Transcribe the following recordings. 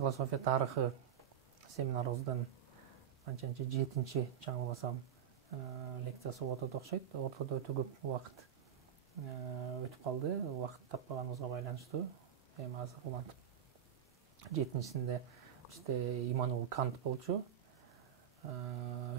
философия тарыхы семинарыбыздан анчанча 7-чи чаңылбасам лекциясы болуп атат окшойт. Ортодо өтө көп убакыт өтүп калды. Убакыт таппаганыбызга байланыштуу. Эми азыр улантып 7-чисинде işte Иммануил Кант болчу.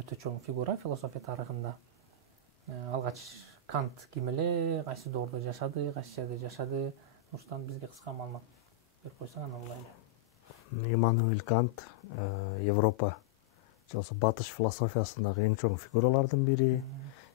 Өтө чоң фигура философия тарыхында. Алгач Кант ким эле, кайсы доордо жашады, кайсы жерде жашады, ушундан бизге кыска маалымат берип койсоң аны улайлы. Иммануил Кант Европа же батыш философиясындагы эң чоң фигуралардын бири,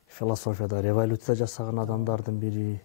философияда революция жасаган адамдардын бири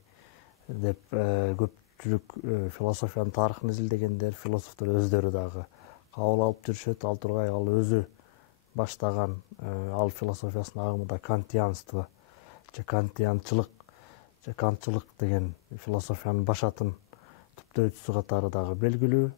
деп көпчүлүк философиянын тарыхын изилдегендер, философтор өздөрү дагы кабыл алып жүрүшөт. Ал тургай ал өзү баштаган ал философиясынын агымында кантианство же кантианчылык же кантчылык деген философиянын башатын түптөөчүсү катары дагы белгилүү.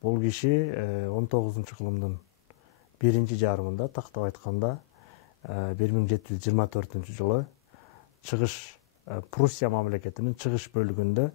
Бул киши 19-кылымдын биринчи жарымында, тактап айтканда 1724-жылы чыгыш Пруссия мамлекетинин чыгыш бөлүгүндө,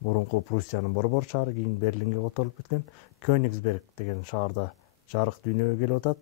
мурунку Пруссиянын борбор шаары, кийин Берлинге которулуп кеткен Кёнигсберг деген шаарда жарык дүйнөгө келип атат.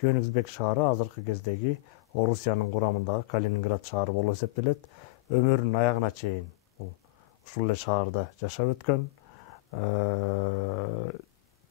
Кёнигсберг шаары азыркы кездеги Орусиянын курамындагы Калининград шаары болуп эсептелет. Өмүрүнүн аягына чейин ушул эле шаарда жашап өткөн.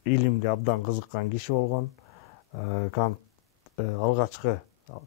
Илимге абдан кызыккан киши болгон. Кант алгачкы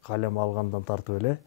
калем алгандан тартып эле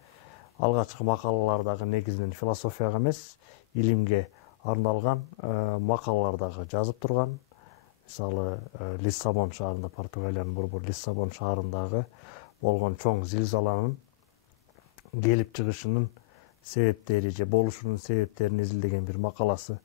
алгачкы макалалар дагы негизинен философияга эмес, илимге арналган макалалар дагы жазып турган. Мисалы, Лиссабон шаарында, Португалиянын борбор Лиссабон шаарындагы болгон чоң зилзаланын келип чыгышынын себептери же болушунун себептерин изилдеген бир макаласы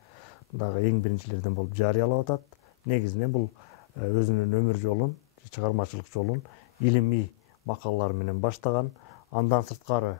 дагы эң биринчилерден болуп жарыялап атат. Негизинен бул өзүнүн өмүр жолун, чыгармачылык жолун илимий макалалар менен баштаган. Андан сырткары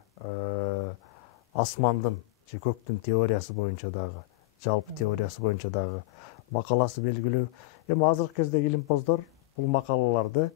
асмандын же көктүн теориясы боюнча дагы, жалпы теориясы боюнча дагы макаласы белгилүү. Эми азыркы кезде илимпоздор бул макалаларды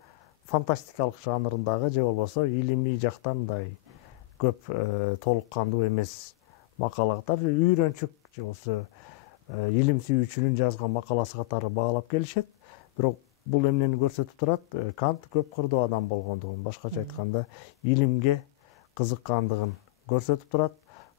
фантастикалык жанрындагы же болбосо илимий жактан мындай көп толук кандуу эмес макалалар, үйрөнчүк же болбосо илим сүйүүчүнүн жазган макаласы катары баалап келишет. Бирок бул эмнени көрсөтүп турат? Кант көп кырдуу адам болгондугун, башкача айтканда илимге кызыккандыгын көрсөтүп турат.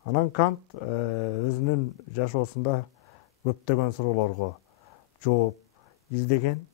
Анан Кант өзүнүн жашоосунда көптөгөн суроолорго жооп издеген.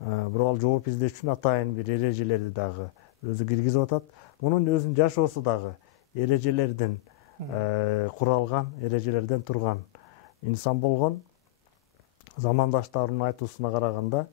Бирок ал жооп издеш үчүн атайын бир эрежелерди дагы өзү киргизип атат. Мунун өзүнүн жашоосу дагы эрежелерден куралган, эрежелерден турган инсан болгон. Замандаштарынын айтуусуна караганда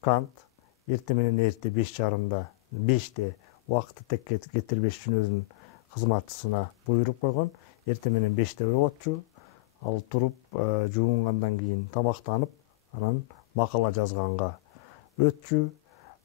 Кант эрте менен эрте 5:30 убакытты тек кетирбеш үчүн өзүнүн кызматчысына буйруп койгон. Эрте менен 5-те ойготчу. Ал туруп, жуунгандан кийин тамактанып, анан макала жазганга өтчү.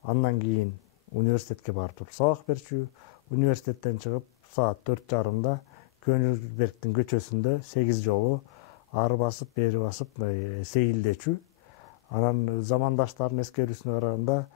Андан кийин университетке барып туруп сабак берчү. Университеттен чыгып саат 4:30 Кёнигсбергдин көчөсүндө 8 жолу ары басып, бери басып сейилдечү. Анан замандаштардын эскерүүсүнө караганда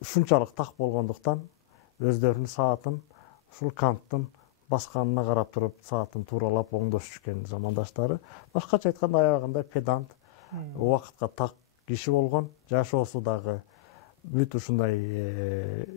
ушунчалык так болгондуктан өздөрүнүн саатын ушул Канттын басканына карап туруп саатын тууралап оңдошчу экен замандаштары. Башкача айтканда аябагында педант, убакытка так киши болгон, жашоосу дагы бүт ушундай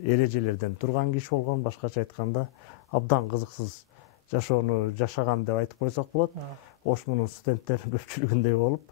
эрежелерден турган киши болгон. Башкача айтканда абдан кызыксыз жашоону жашаган деп айтып койсок болот. Ошмунун студенттеринин көпчүлүгүндөй болуп.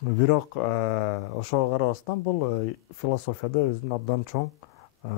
Бирок ошого карабастан бул философияда өзүнүн абдан чоң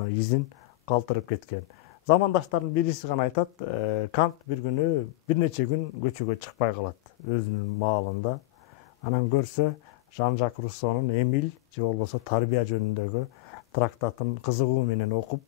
изин калтырып кеткен. Замандаштардын бириси гана айтат, Кант бир күнү бир нече күн көчөгө чыкпай калат өзүнүн маалында. Анан көрсө Жан-Жак Руссонун Эмиль же болбосо тарбия жөнүндөгү трактатын кызыгуу менен окуп,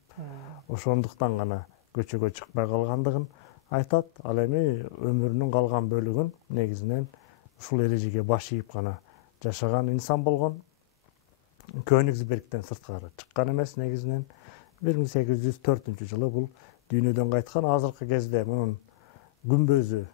ошондуктан гана көчөгө чыкпай калгандыгын айтат. Ал эми өмүрүнүн калган бөлүгүн негизинен ушул эрежеге баш ийип гана жашаган инсан болгон. Кёнигсбергден сырткары чыккан эмес негизинен. 1804-жылы бул дүйнөдөн кайткан. Азыркы кезде мунун күмбөзү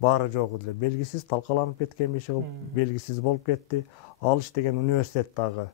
баары жогу деле белгисиз, талкаланып кеткен иши белгисиз болуп кетти. Ал иштеген университет дагы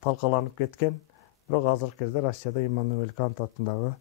талкаланып кеткен. Бирок азыркы кезде Россияда Иммануил Кант атындагы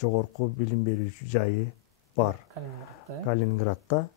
жогорку билим берүүчү жайы бар. Калининградда.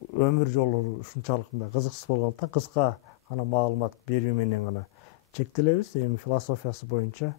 өмүр жолу ушунчалык мындай кызыксыз болгондуктан кыска гана маалымат берүү менен гана чектелебиз. Эми философиясы боюнча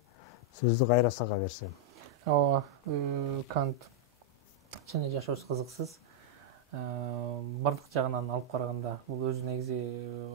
сөздү кайра сага берсем. Ооба, Кант чын жашоосу кызыксыз. Бардык жагынан алып караганда бул өзү негизи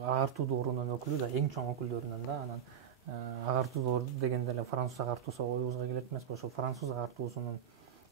агартуу доорунун өкүлү да, эң чоң өкүлдөрүнөн да. Анан агартуу доору дегенде эле француз агартуусу оюбузга келет эмеспи? Ошол француз агартуусунун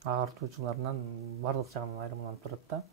агартуучуларынан бардык жагынан айырмаланып турат да.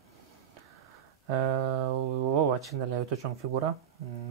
Ооба, чын эле өтө чоң фигура.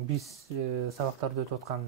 Биз сабактарды өтүп аткан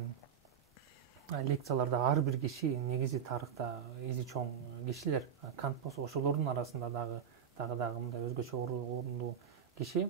лекцияларда ар бир киши негизи тарыхта изи чоң кишилер. Кант болсо ошолордун арасында дагы мындай өзгөчө орундуу киши.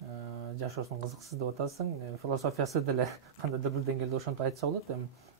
Жашоосун кызыксыз деп атасың. Философиясы деле кандайдыр бир деңгээлде ошентип айтса болот.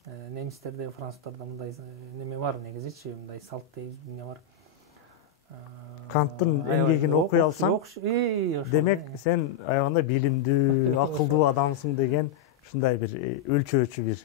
Немистерде, француздарда мындай неме бар негизичи, мындай салт дейбиз, эмне бар. Канттын эмгегин окуй алсаң, демек сен аябаганда билимдүү, акылдуу адамсың деген ушундай бир өлчөөчү бир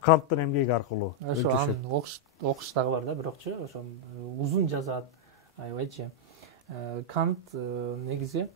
Канттын эмгеги аркылуу өлчөшөт. Окуш дагы бар да, бирокчу ошо узун жазат, аябайчы. Кант негизи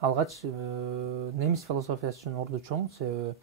алгач немис философиясы үчүн орду чоң, себеби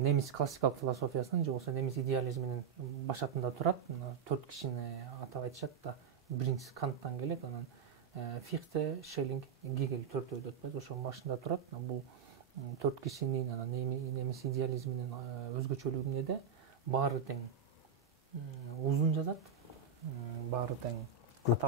немис классикалык философиясынын же болбосо немис идеализминин башатында турат. 4 кишини атап айтышат да. Биринчиси Канттан келет, анан Фихте, Шеллинг, Гегель төртөө деп атпайбы, ошонун башында турат. Бул 4 кишинин анан немис идеализминин өзгөчөлүгү эмнеде? Баары тең узун жазат, баары тең көп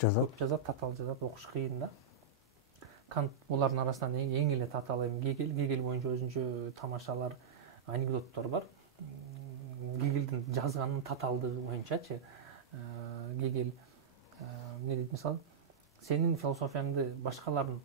жазат, татаал жазат, окуш кыйын да. Кант булардын арасынан эң эле татаалы Гегель боюнча өзүнчө тамашалар, анекдоттор бар. Гегельдин жазганынын татаалдыгы боюнчачы. Гегель эмне дейт мисалы, сенин философияңды башкалардын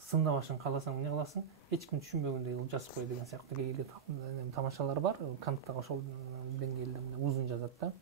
сындабашын кааласаң эмне кыласың? Эч ким түшүнбөгөндөй кылып жазып кой деген сыяктуу Гегельде тамашалар бар. Кант дагы ошол деңгээлде узун жазат да.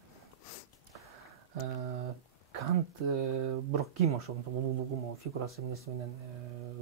Кант бирок ким ошол улуулугу, фигурасы эмнеси менен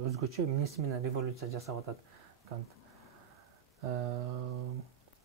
өзгөчө, эмнеси менен революция жасап атат Кант.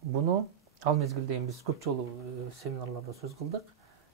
Буну ал мезгилде биз көп жолу семинарларда сөз кылдык.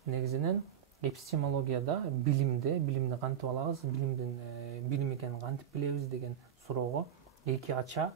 Негизинен эпистемологияда, билимди кантип алабыз, билим экенин кантип билебиз деген суроого эки ача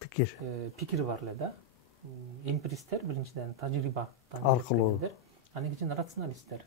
пикир бар эле да. Эмпиристер биринчиден тажрыйба аркылуу, анан экинчиден рационалисттер,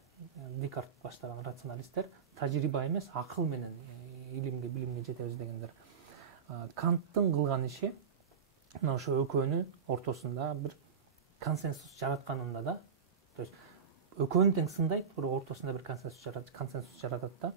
Декарт баштаган рационалисттер тажрыйба эмес, акыл менен билимге жетебиз дегендер. Канттын кылган иши мына ошо экөөнүн ортосунда бир консенсус жаратканында да. То есть экөөнү тең сындайт, бирок ортосунда бир консенсус жаратат да.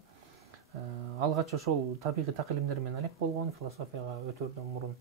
Алгач ошол табигый так илимдер менен алек болгон, философияга өтөрдөн мурун.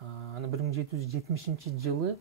Аны 1770-жылы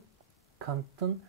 Канттын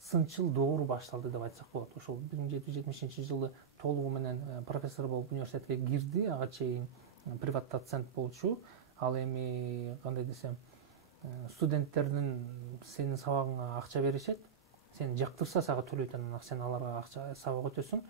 сынчыл доору башталды деп айтсак болот. Ошол 1770-жылы толугу менен профессор болуп университетке кирди, ага чейин приват доцент болчу. Ал эми кандай десем, студенттердин сенин сабагыңа акча беришет, сен жактырса сага төлөйт, анан сен аларга акча сабак өтөсүң.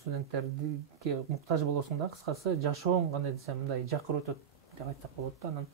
Студенттерге муктаж болосуң да, кыскасы жашооң кандай десем мындай жакыр өтөт деп айтсак болот да. Анан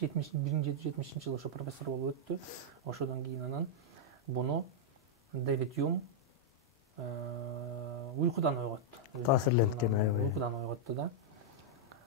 1770-жылы ошо профессор болуп өттү. Ошодон кийин анан буну Дэвид Юм уйкудан ойготту. Таасирленткен аябай. Уйкудан ойготту да.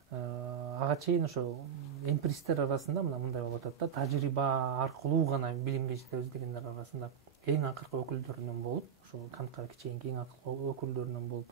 Ага чейин ошо эмпиристер арасында мындай болуп атат да, тажрыйба аркылуу гана билимге жетебиз дегендер арасында эң акыркы өкүлдөрүнөн болуп, ошо Кантка чейинки эң акыркы өкүлдөрүнөн болуп,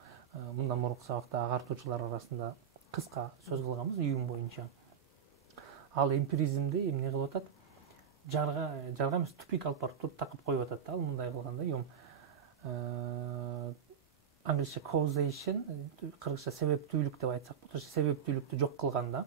мындан мурунку сабакта агартуучулар арасында кыска сөз кылганбыз Юм боюнча. Ал эмпиризмди эмне кылып атат? Жарга эмес, тупик алып барып туруп такып коюп атат да, ал мындай кылганда Юм. Англисче causation, кыргызча себептүүлүк деп айтсак болот. Себептүүлүктү жок кылганда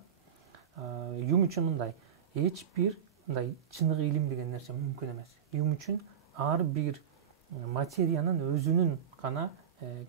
Юм үчүн мындай, эч бир мындай чыныгы илим деген нерсе мүмкүн эмес. Юм үчүн ар бир материянын өзүнүн гана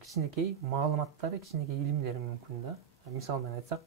кичинекей маалыматтары, кичинекей илимдери мүмкүн да. Мисал менен айтсак,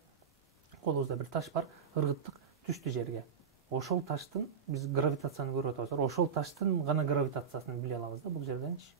колубузда бир таш бар, ыргыттык, түштү жерге. Ошол таштын биз гравитацияны көрүп атабыз. Ошол таштын гана гравитациясын биле алабыз да бул жерденчи.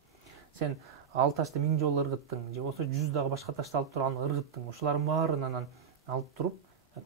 Сен ал ташты 1000 жолу ыргыттың, же болсо 100 дагы башка ташты алып туруп аны ыргыттың. Ошолардын баарын анан алып туруп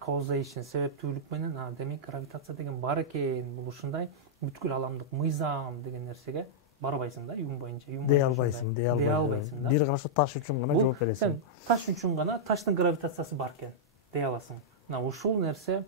causation, себептүүлүк менен демек гравитация деген бар экен, бул ушундай бүткүл аламдык мыйзам деген нерсеге барбайсың да, юм боюнча. Дей албайсың, дей албайсың. Бир гана таш үчүн гана жооп бересиң. Сен таш үчүн гана таштын гравитациясы бар экен дей аласың. Мына ушул нерсе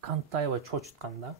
Кантты аябай чочуткан да.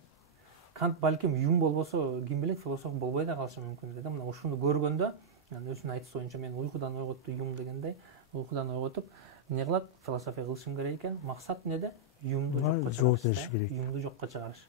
Кант балким юм болбосо, ким билет, философ болбой да калышы мүмкүн эле да. Мына ушуну көргөндө, өзүнүн айтышы боюнча мен уйкудан ойготту юм дегендей, уйкудан ойготуп, эмне кылат? Философия кылышым керек экен. Максат эмнеде? Юмду жокко чыгарыш керек. Юмду жокко чыгарыш.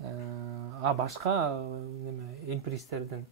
А башка неме эмпиристтердин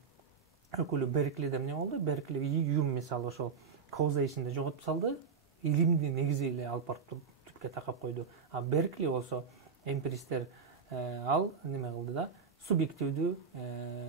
өкүлү Берклиде эмне болду? Беркли юм мисалы ошол causation жоготуп салды. Илимди негизи эле алып барып түпкө такап койду. А Беркли болсо эмпиристтер ал неме кылды да, субъективдүү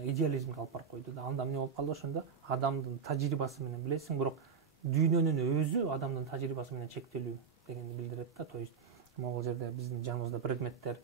идеализмге алып барып койду да. Анда эмне болуп калды ошондо? Адамдын тажрыйбасы менен билесиң, бирок дүйнөнүн өзү адамдын тажрыйбасы менен чектелүү дегенди билдирет да. То есть могул жерде биздин жаныбызда предметтер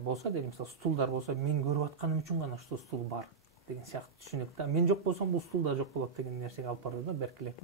болсо, деги мисалы стулдар болсо, мен көрүп атканым үчүн гана ушул стул бар деген сыяктуу түшүнүк да. Мен жок болсом бул стул да жок болот деген нерсеге алып барды да Беркли.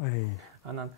Анан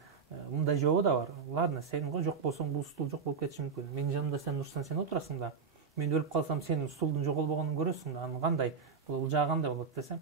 мындай жообу да бар. Ладно, сен го жок болсоң бул стул жок болуп кетиши мүмкүн. Менин жанымда сен турсаң, сен отурасың да. Мен өлүп калсам, сен стулдун жоголбогонун көрөсүң да. Анан кандай? Бул ылжаа кандай болот десем,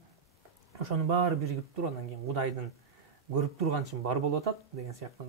ошонун баары биригип туруп, анан кийин Кудайдын көрүп турганчын бар болуп атат деген сыяктуу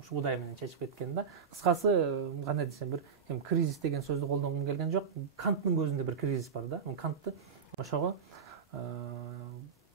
ушу Кудай менен чечип кеткен да. Кыскасы, кандай десем, бир кризис деген сөздү колдонгум келген жок. Канттын көзүндө бир кризис бар да. Кантты ошого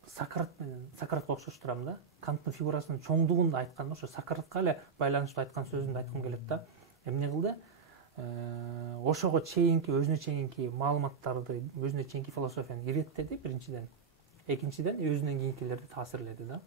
Сократка окшоштурам да. Канттын фигурасынын чоңдугунда айтканда ошо Сократка эле байланыштуу айткан сөзүндү айткым келет да. Эмне кылды? Ошого чейинки, өзүнө чейинки маалыматтарды, өзүнө чейинки философияны иреттеди биринчиден. Экинчиден өзүнөн кийинкилерди таасирледи да.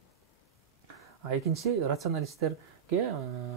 А экинчиси рационалисттерге,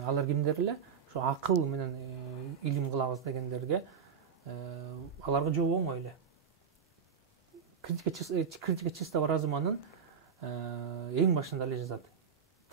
алар кимдер эле? Ошо акыл менен илим кылабыз дегендерге аларга жол оңой эле. Критика чистого разуманын эң башында эле жазат.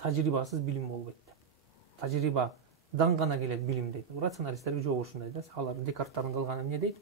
Тажрыйбасыз билим болбойт деп. Тажрыйбадан гана келет билим дейт. Рационалисттерге жол ушундай да. Алар Декарттардын кылганы эмне дейт?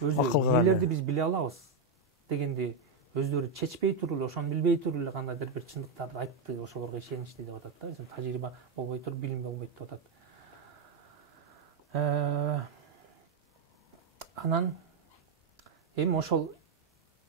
Өзү нелерди биз биле алабыз дегенди өздөрү чечпей туруп эле, ошону билбей туруп эле кандайдыр бир чындыктарды айтты, ошолорго ишеничти деп атат да. Тажрыйба болбой туруп билим болбойт деп атат. Анан эми ошол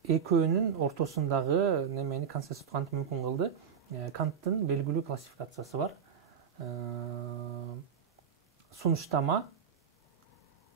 экөөнүн ортосундагы немени консенсус кантип мүмкүн кылды? Канттын белгилүү классификациясы бар. Сунуштама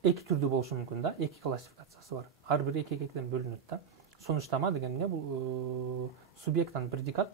эки түрдүү болушу мүмкүн да. Эки классификациясы бар. Ар бири экиден бөлүнөт да. Сунуштама деген эмне? Бул субъект анан предикат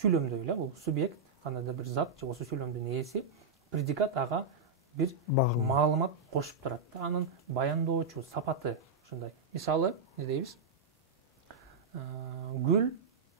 сүйлөмдүү эле. Бул субъект кандайдыр бир зат же болбосо сүйлөмдүн ээси, предикат ага бир маалымат кошуп турат да. Анын баяндоочу сапаты ушундай. Мисалы, эмне дейбиз? Гүл,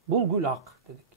бул гүл ак дедик.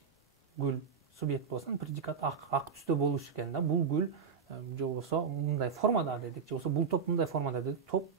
Гүл субъект болсо, предикат ак түстө болуш экен да. Бул гүл же болбосо мындай формада дедик, же болбосо бул топ мындай формада дедик. Топ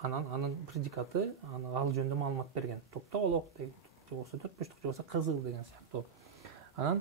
анын предикаты ал жөнүндө маалымат берген. Топто олок дейт, же болбосо төрт бурчтук, же болбосо кызыл деген сыяктуу. Анан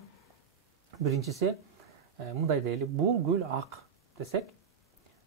биринчиси мындай дейли, бул гүл ак десек,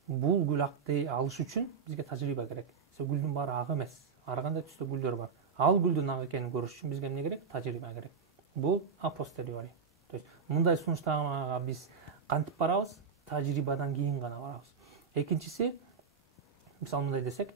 бул гүл ак дей алыш үчүн бизге тажрыйба керек. Гүлдүн баары ак эмес. Ар кандай түстө гүлдөр бар. Ал гүлдүн ак экенин көрүш үчүн бизге эмне керек? Тажрыйба керек. Бул апостериори. То есть мындай сунуштамага биз кантип барабыз? Тажрыйбадан кийин гана барабыз. Экинчиси, мисалы мындай десек,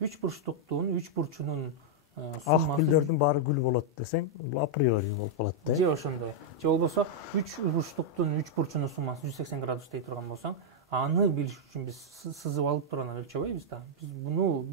үч бурчтуктун үч бурчунун ак гүлдөрдүн баары гүл болот десең, бул априори болуп калат да. Же ошондой. Же болбосо үч бурчтуктун үч бурчунун суммасы 180 градус дей турган болсоң, аны билиш үчүн биз сызып алып туруп анан өлчөбөйбүз да. Биз буну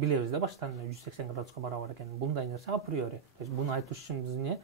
билебиз да баштан 180 градуска барабар экенин. Мындай нерсе априори. То есть буну айтыш үчүн биз эмне?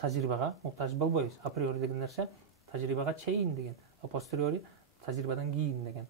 Тажрыйбага муктаж болбойбуз. Априори деген нерсе тажрыйбага чейин деген, апостериори тажрыйбадан кийин деген.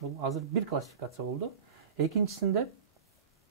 Бул азыр бир классификация болду. Экинчисинде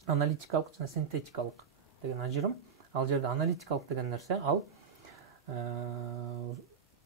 аналитикалык жана синтетикалык деген ажырым. Ал жерде аналитикалык деген нерсе ал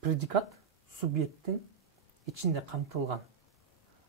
предикат субъекттин ичинде камтылган.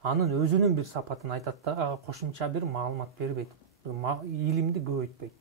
Анын өзүнүн бир сапатын айтат да, ага кошумча бир маалымат бербейт. Илимди көбөйтпөйт.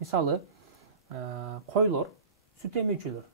Мисалы, койлор сүт эмүүчүлөр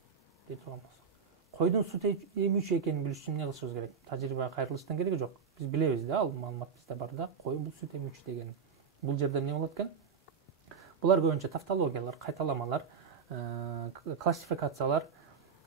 дей турган болсок. Койдун сүт эмүүчү экенин билиш үчүн эмне кылышыбыз керек? Тажрыйбага кайрылыштын кереги жок. Биз билебиз да, ал маалымат бизде бар да, кой бул сүт эмүүчү деген. Бул жерде эмне болот экен? Булар көбүнчө тавтологиялар, кайталамалар, классификациялар,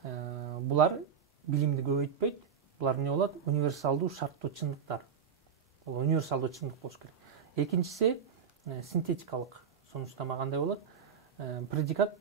булар билимди көбөйтпөйт. Булар эмне болот? Универсалдуу шарттуу чындыктар. Бул универсалдуу чындык болуш керек. Экинчиси синтетикалык сунуштама кандай болот? предикат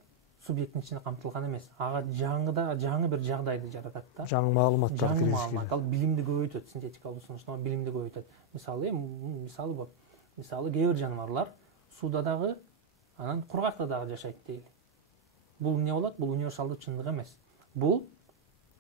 субъекттин ичинде камтылган эмес. Ага жаңы бир жагдайды жаратат да. Жаңы маалыматтар Жаңы киргизиш маалымат, ал билимди көбөйтөт, синтетикалык сунуштама билимди көбөйтөт. Мисалы бул. Мисалы кээ бир жаныбарлар сууда дагы, анан кургакта дагы жашайт дейли. Бул эмне болот? Бул универсалдуу чындык эмес. Бул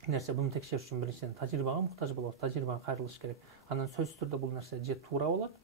нерсе буну текшериш үчүн биринчиден тажрыйбага муктаж болот, тажрыйбага кайрылыш керек. Анан сөзсүз түрдө бул нерсе же туура болот,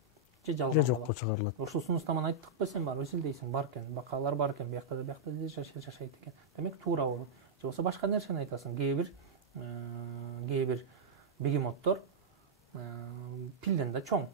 же жалган болот. Же жокко чыгарылат. Ушул сунуштаманы айттыкпы сен барып изилдейсиң, бар экен, бакалар бар экен, биякта жашайт экен. Демек туура болот. Же болбосо башка нерсени айтасың. Кээ бир бегемоттор пилден да чоң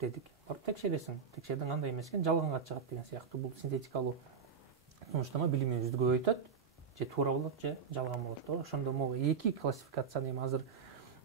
дедик. Барып текшересиң. Текшердиң андай эмес экен, жалганга чыгат деген сыяктуу. Бул синтетикалуу сунуштама билимибизди көбөйтөт. Же туура болот, же жалган болот. Ошондо могу эки классификацияны эми азыр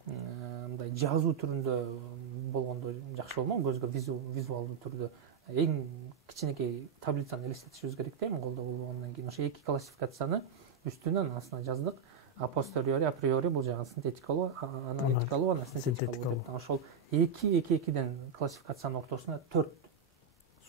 мындай жазуу түрүндө болгондо жакшы болмок, көзгө визуалдуу түрдө эң кичинекей таблицаны элестетишибиз керек да, эми колдо болгондон кийин ошо эки классификацияны үстүнөн астына жаздык. Апостериори, априори бул жагы синтетикалуу, аналитикалуу, анан синтетикалуу. Ошол экиден классификациянын ортосуна 4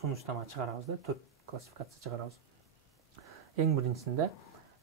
сунуштама чыгарабыз да, 4 классификация чыгарабыз. Эң биринчисинде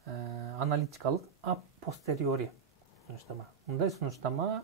аналитикалык апостериори сунуштама. Мындай сунуштама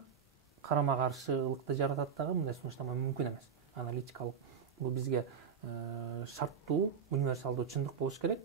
карама каршылыкты жаратат дагы, мындай сунуштама мүмкүн эмес. Аналитикалык бул бизге шарттуу, универсалдуу чындык болуш керек.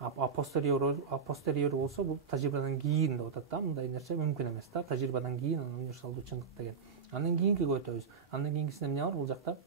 Апостериори болсо бул тажрыйбадан кийин деп атат да, мындай нерсе мүмкүн эмес да, тажрыйбадан кийин универсалдуу чындык деген. Андан кийинкиге өтөбүз. Андан кийинкисинде эмне бар? Бул жакта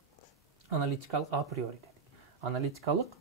аналитикалык априори дедик. Аналитикалык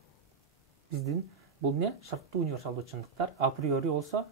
биздин бул эмне? Шарттуу универсалдуу чындыктар. Априори болсо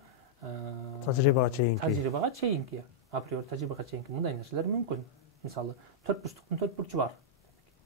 тажрыйбага чейинки. Априори тажрыйбага чейинки мындай нерселер мүмкүн. Мисалы, 4 бурчтуктун 4 бурчу бар.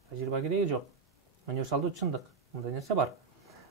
Тажрыйба кереги жок. Универсалдуу чындык. Мындай нерсе бар.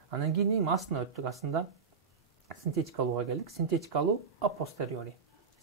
Анан кийин эми астына өттүк. Астында синтетикалууга келдик. Синтетикалуу апостериори.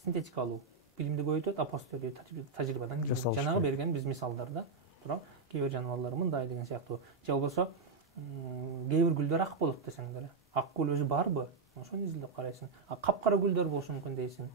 Синтетикалуу билимди көбөйтөт, апостериори тажрыйбадан кийин. Жанагы берген биз мисалдарда тура кээ бир жаныбарлар мындай деген сыяктуу. Же болбосо кээ бир гүлдөр ак болот десең деле. Ак гүл өзү барбы? Ошону изилдеп карайсың. Капкара гүлдөр болушу мүмкүн дейсиң.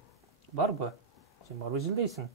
Барбы? Сен барып изилдейсиң.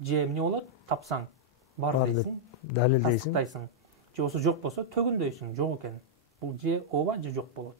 Же эмне болот? Тапсаң бар дейсиң. Далилдейсиң. Же болбосо жок болсо төгүндөйсүң, жок экен. Бул же ооба, же жок болот.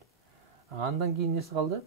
Андан кийин эмнеси калды?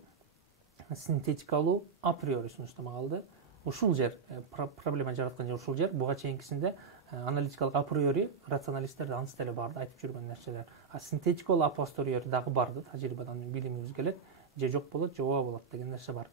Синтетикалуу априори сунуштама калды. Ушул жер проблема жараткан жер ушул жер. Буга чейинкисинде аналитикалык априори рационалисттер ансы деле барды айтып жүргөн нерселер. Синтетикалуу апостериори дагы барды, тажрыйбадан билимибиз келет. Же жок болот, же ооба болот деген нерсе бар.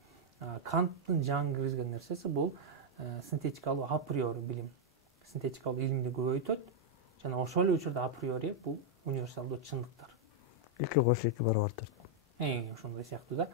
Канттын жаңы киргизген нерсеси бул синтетикалуу априори билим. Синтетикалуу илимди көбөйтөт. Жана ошол эле учурда априори бул универсалдуу чындыктар. 2 + 2 = 4. Ошондой сыяктуу да.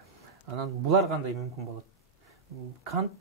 Анан булар кандай мүмкүн болот? Кант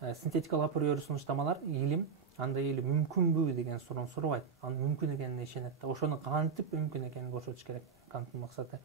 синтетикалык априори сунуштамалар илим андай эле мүмкүнбү деген суроону сурабайт. Анын мүмкүн экенине ишенет да. Ошону кантип мүмкүн экенин көрсөтүш керек. Канттын максаты.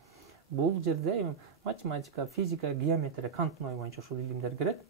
Бул жерде математика, физика, геометрия, Канттын ою боюнча ушул илимдер кирет.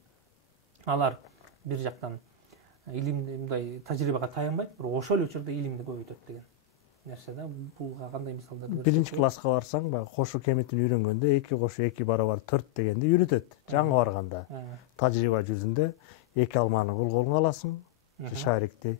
Алар бир жактан илимди мындай тажрыйбага таянбайт, бирок ошол эле учурда илимди көбөйтөт деген нерсе да. Буга кандай мисалдар берсек? Биринчи класска барсаң, баягы кошуу кеметин үйрөнгөндө 2 + 2 = 4 дегенди үйрөтөт. Жаңы барганда. Тажрыйба жүзүндө 2 алманы колголуңа аласың, шарикти.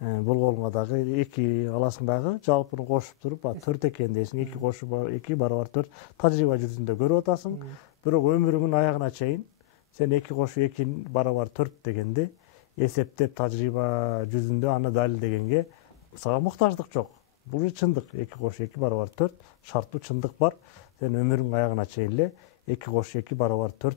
Бул колуңа дагы 2 аласың дагы, жалпыны кошуп туруп, 4 экен дейсиң. 2 + 2 = 4. Тажрыйба жүзүндө көрүп атасың. Бирок өмүрүңүн аягына чейин сен 2 + 2 = 4 дегенди эсептеп тажрыйба жүзүндө аны далилдегенге сага муктаждык жок. Бул чындык. 2 + 2 = 4 шарттуу чындык бар. Сен өмүрүң аягына чейин эле 2 + 2 = 4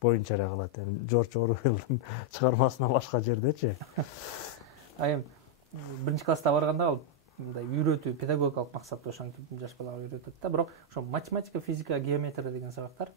боюнча эле калат. Джордж Оруэллдин чыгармасынан башка жердечи. Эми биринчи класста барганда ал мындай үйрөтүү, педагогикалык максатта ошентип жаш балага үйрөтөт да. Бирок ошо математика, физика, геометрия деген сабактар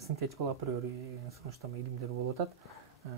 синтетикалык априори сунуштама илимдер болуп атат.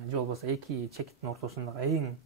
Же болбосо эки чекиттин ортосундагы эң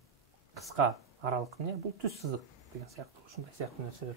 кыска аралык эмне? Бул түз сызык деген сыяктуу, ушундай сыяктуу нерселер.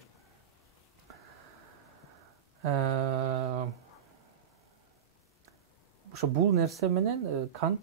Ошо бул нерсе менен Кант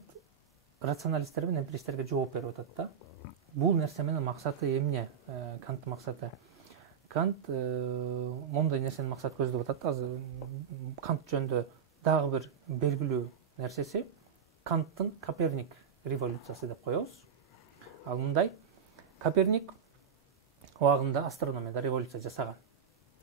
рационалисттер менен эмпиристтерге жооп берип атат да. Бул нерсе менен максаты эмне? Канттын максаты. Кант моундай нерсени максат көздөп атат. Азыр Кант жөнүндө дагы бир белгилүү нерсеси Канттын Коперник революциясы деп коебуз. Ал мындай: Коперник убагында астрономияда революция жасаган.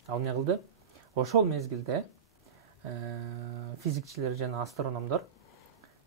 Ал эмне кылды? ошол мезгилде физикчилер жана астрономдор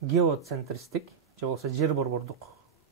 геоцентристик же болбосо жер борбордук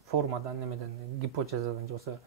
формадан немеден гипотезадан же болбосо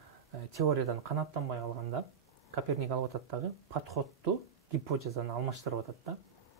теориядан канааттанбай калганда Коперник алып атат дагы подходту гипотезаны алмаштырып атат да.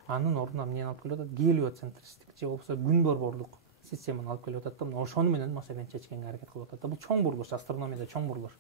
Анын ордуна эмнени алып келип атат? Гелиоцентристик же болбосо күн борбордук системаны алып келип атат да. Мына ошону менен маселени чечкенге аракет кылып атат да. Бул чоң бурулуш, астрономияда чоң бурулуш.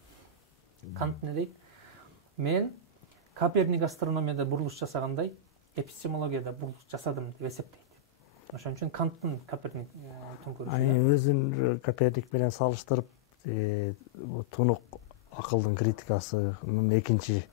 Кант эмне дейт? Мен Коперник астрономияда бурулуш жасагандай, эпистемологияда бурулуш жасадым деп эсептейт. Ошон үчүн Канттын Коперник төңкөрүшү. Өзүн Коперник менен салыштырып, тунук акылдын критикасынын экинчи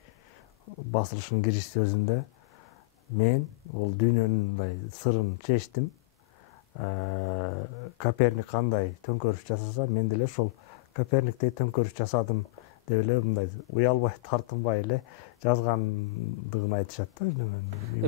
басылышынын кириш сөзүндө мен бул дүйнөнүн мындай сырын чечтим. Коперник кандай төңкөрүш жасаса, мен деле ошол Коперниктей төңкөрүш жасадым деп эле мындай уялбай, тартынбай эле жазгандыгын айтышат да.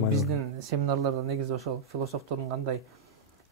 Биздин семинарларда негизи ошол философтордун кандай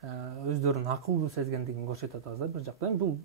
өздөрүн акылдуу сезгендигин көрсөтүп атабыз да. Бир жактан бул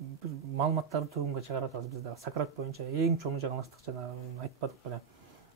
маалыматтарды түгүмгө чыгарып атабыз биз дагы. Сократ боюнча эң чоң жаңылыштык жана айтпадык беле.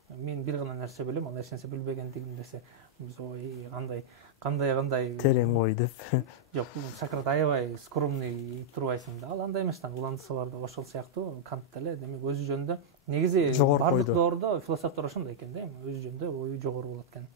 Мен бир гана нерсе билем, ал эч нерсе билбегендигим десе, биз ой кандай терең ой деп. Жок, Сократ аябай скромный турбайсың да. Ал андай эмес да, уландысы бар да. Ошол сыяктуу Кант деле демек өзү жөнүндө негизи бардык доордо философтор ошондой экен да, өзү жөнүндө ою жогору болот экен.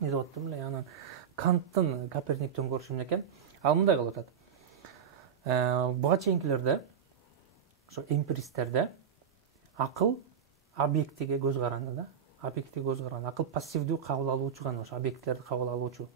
Не деп аттым эле, анан Канттын Коперник төңкөрүшү эмне экен? Ал мындай кылып атат. Буга чейинкилерде, ошо эмпиристтерде акыл объектиге көз каранды да. Объектиге көз каранды. Акыл пассивдүү кабыл алуучу гана, ошо объектилерди кабыл алуучу.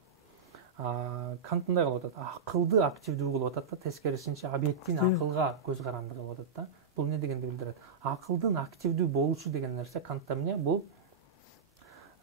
Кант мындай кылып атат. Акылды активдүү кылып атат да, тескерисинче объектин акылга көз каранды кылып атат да. Бул эмне дегенди билдирет? Акылдын активдүү болушу деген нерсе Кантта эмне? Бул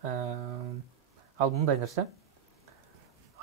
ал мындай нерсе.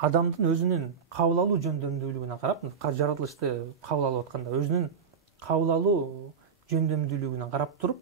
Адамдын өзүнүн кабыл алуу жөндөмдүүлүгүнө карап, жаратылышты кабыл алып атканда өзүнүн кабыл алуу жөндөмдүүлүгүнө карап туруп,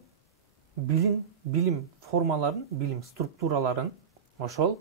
билим формаларын, билим структураларын ошол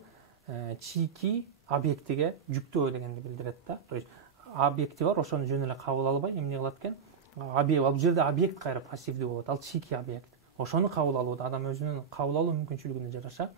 чийки объектиге жүктөө дегенди билдирет да. То есть объекти бар, ошону жөн эле кабыл албай эмне кылат экен? Ал жерде объект кайра пассивдүү болот. Ал чийки объект. Ошону кабыл алууда адам өзүнүн кабыл алуу мүмкүнчүлүгүнө жараша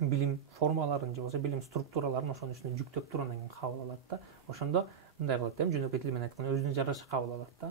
билим формаларын же болбосо билим структураларын ошонун үстүнө жүктөп туруп анан кабыл алат да. Ошондо мындай кылат да, жөнөкөй тил менен айтканда өзүнө жараша кабыл алат да.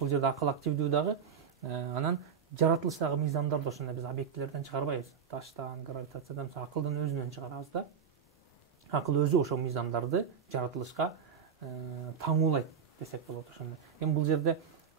Бул жерде акыл активдүү дагы, анан жаратылыштагы мыйзамдарды ошондой биз объектилерден чыгарбайбыз. Таштан, гравитациядан, акылдын өзүнөн чыгарабыз да. Акыл өзү ошол мыйзамдарды жаратылышка таңуулайт десек болот ошондой. Эми бул жерде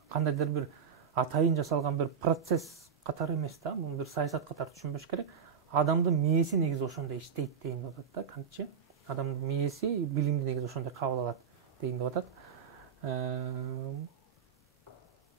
кандайдыр бир атайын жасалган бир процесс катары эмес да, бул бир саясат катары түшүнбөш керек. Адамдын мээси негизи ошондой иштейт дейин деп атат да Кантчы. Адамдын мээси билимди негизи ошондой кабыл алат дейин деп атат.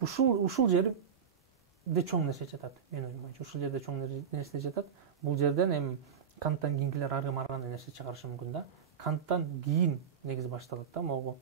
Ушул жерде чоң нерсе жатат, мен оюм боюнча. Ушул жерде чоң нерсе жатат. Бул жерден эми Канттан кийинкилер ар ким ар кандай нерсе чыгарышы мүмкүн да. Канттан кийин негизи башталат да могу.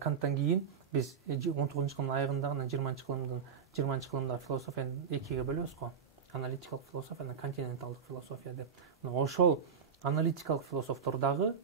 Канттан кийин биз 19 кылымдын аягында анан 20 кылымда философияны экиге бөлөбүз го. Аналитикалык философия, континенталдык философия деп. Ошол аналитикалык философтор дагы,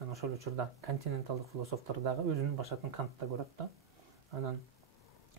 ошол учурда континенталдык философтор дагы өзүнүн башатын Кантта көрөт да. Анан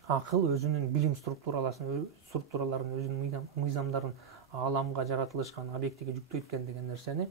акыл өзүнүн билим структураларын, өзүнүн мыйзамдарын ааламга, жаратылышка, объектиге жүктөйт экен деген нерсени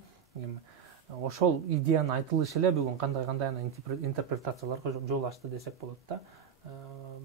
ошол идеянын айтылышы эле бүгүн кандай анан интерпретацияларга жол ачты десек болот да.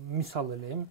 Мисалы эле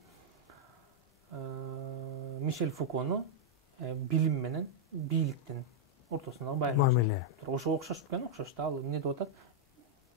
Мишель Фукону билим менен бийликтин ортосундагы мамиле. Ошо окшош экен, окшош да. Ал эмне деп атат?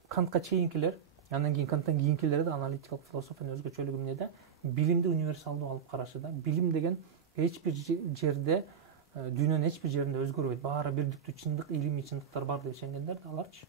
Кантка чейинкилер, андан кийин Канттан кийинкилер да аналитикалык философиянын өзгөчөлүгү эмнеде? Билимди универсалдуу алып карашы да. Билим деген эч бир жерде, дүйнөнүн эч бир жеринде өзгөрбөйт. Баары бирдиктүү чындык, илимий чындыктар бар деп ишенгендер да аларчы.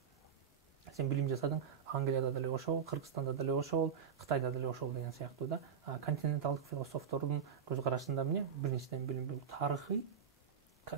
Сен билим жасадың, Англияда деле ошол, Кыргызстанда деле ошол, Кытайда деле ошол деген сыяктуу да. Континенталдык философтордун көз карашында эмне? Биринчиден билим тарыхый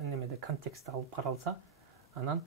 немеде контекстте алып каралса, анан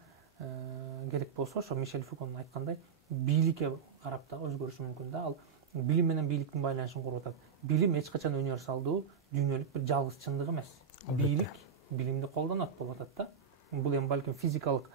керек болсо ошо Мишель Фуконун айткандай бийликке карап да өзгөрүшү мүмкүн да. Ал билим менен бийликтин байланышын куруп атат. Билим эч качан универсалдуу, дүйнөлүк бир жалгыз чындык эмес. Бийлик билимди колдонот болуп атат да. Бул эми балким физикалык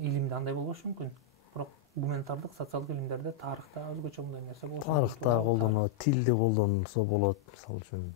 илимде андай болбошу мүмкүн. Бирок гуманитардык, социалдык илимдерде, тарыхта өзгөчө мындай нерсе болот. Тарыхта колдонот, тилди колдонсо болот, мисалы үчүн.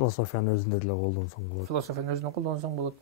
философияны өзүндө деле колдонсоң болот. Философияны өзүнө колдонсоң болот.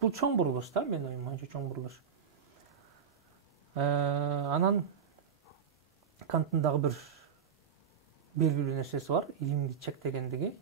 Бул чоң бурулуш да, менин оюм боюнча чоң бурулуш. Анан Канттын дагы бир белгилүү нерсеси бар, илимди чектегендиги.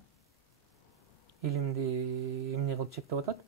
Илимди эмне кылып чектеп атат?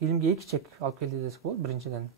Илимге эки чек алып келди десек болот. Биринчиден,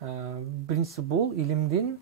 биринчиси бул илимдин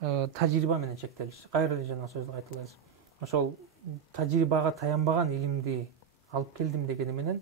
тажрыйба менен чектелиши. Кайра эле жана сөздү кайталайбыз. Ошол тажрыйбага таянбаган илимди алып келдим дегени менен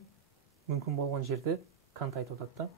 мүмкүн болгон жерде Кант айтып атат да,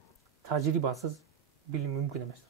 тажрыйбасыз билим мүмкүн эмес.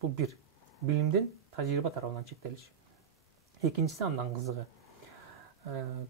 Бул бир, билимдин тажрыйба тарабынан чектелиши. Экинчиси андан кызыгы,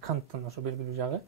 Канттын ошо белгилүү жагы,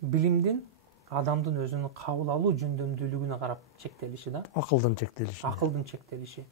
билимдин адамдын өзүнүн кабыл алуу жөндөмдүүлүгүнө карап чектелиши да. Акылдын чектелиши. Акылдын чектелиши.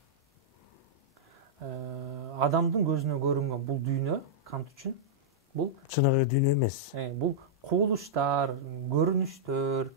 Адамдын көзүнө көрүнгөн бул дүйнө Кант үчүн бул чыныгы дүйнө эмес. Бул кубулуштар, көрүнүштөр,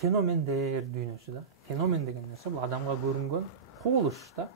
феномендер дүйнөсү да. Феномен деген нерсе бул адамга көрүнгөн кубулуш да.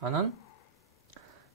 Анан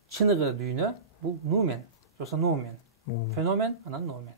чыныгы дүйнө бул нумен, жоксо номен. Феномен, анан номен.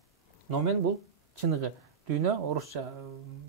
Номен бул чыныгы дүйнө, орусча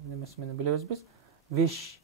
немеси менен билебиз биз. Вещь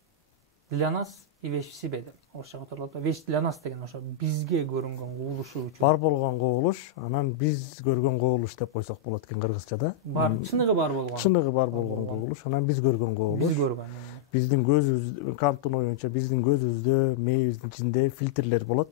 для нас и вещь в себе деп. Орусча которулат. Вещь для нас деген ошо бизге көрүнгөн кубулушу үчүн. Бар болгон кубулуш, анан биз көргөн кубулуш деп койсок болот экен кыргызчада. Бар, чыныгы бар болгон. Чыныгы бар болгон кубулуш, анан биз көргөн кубулуш. Биз көргөн. Биздин көзүбүз, Канттын оюнча биздин көзүбүздө, мээбиздин ичинде фильтрлер болот.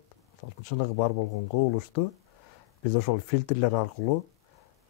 Чыныгы бар болгон кубулушту биз ошол фильтрлер аркылуу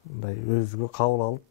мындай өзүгө кабыл алып,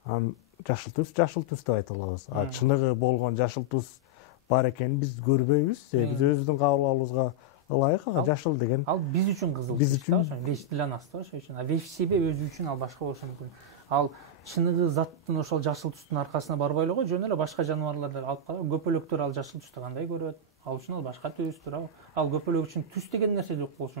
анан жашыл түс деп айта алабыз. Чыныгы болгон жашыл түс бар экенин биз көрбөйбүз. Биз өзүбүздүн кабыл алуубузга ылайык жашыл деген. Ал биз үчүн кызыл түс да, ошо вещь для нас да, ошо үчүн. А вещь в себе өзү үчүн ал башка болушу мүмкүн. Ал чыныгы заттын ошол жашыл түстүн аркасына барбай эле го, жөн эле башка жаныбарларды алып карап, көпөлөктөр ал жашыл түстү кандай көрөт? Ал үчүн ал башка түстүр. Ал көпөлөк үчүн түс деген нерсе жок болушу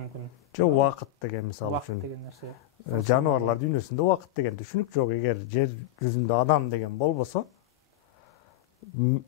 мүмкүн. Жок, убакыт деген мисалы үчүн. Убакыт деген нерсе. Жаныбарлар дүйнөсүндө убакыт деген түшүнүк жок. Эгер жер жүзүндө адам деген болбосо,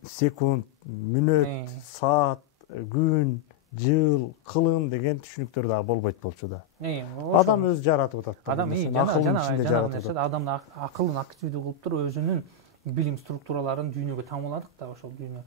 секунд, мүнөт, саат, күн, жыл, кылым деген түшүнүктөр дагы болбойт болчу да. Адам өзү жаратып атат. Адам акылдын ичинде жаратып атат. Адамдын акылын активдүү кылып туруп өзүнүн билим структураларын дүйнөгө тамгыладык да, ошол дүйнө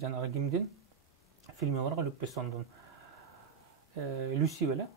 жанагы кимдин фильми бар го, Люк Бессондун Люси беле.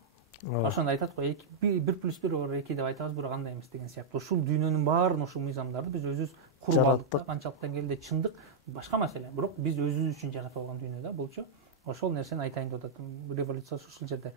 Ошондо айтат го, 1+1=2 деп айтабыз, бирок андай эмес деген сыяктуу. Ушул дүйнөнүн баарын, ушул мыйзамдарды биз өзүбүз куруп алдык. Канчалык деңгээлде чындык башка маселе, бирок биз өзүбүз үчүн жаратып алган дүйнө да булчу. Ошол нерсени айтайын деп атат. Революция ушул жерде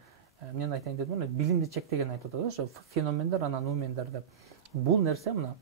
мен айтайын дедим, билимди чектеген айтып атат, ошо феномендер, анан нумендер деп. Бул нерсе мына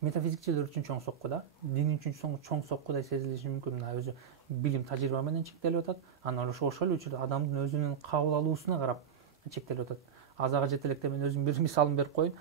метафизикчилер үчүн чоң сокку да, дин үчүн чоң соккудай сезилиши мүмкүн. Мына өзү билим тажрыйба менен чектелип атат. Анан ошол учурда адамдын өзүнүн кабыл алуусуна карап чектелип атат. Азага жете электе мен өзүм бир мисалын берип коеюн.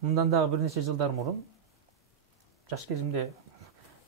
Мындан дагы бир нече жылдар мурун, жаш кезимде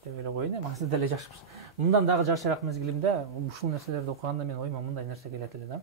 деп эле коеюн, азыр деле жашпыз. Мындан дагы жашыраак мезгилимде ушул нерселерди окуганда мен оюма мындай нерсе келет эле да.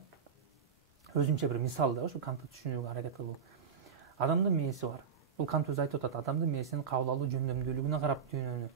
Өзүмчө бир мисал да, ушу Кантты түшүнүүгө аракет кылуу. Адамдын мээси бар. Бул Кант өзү айтып атат, адамдын мээсинин кабыл алуу жөндөмдүүлүгүнө карап дүйнөнү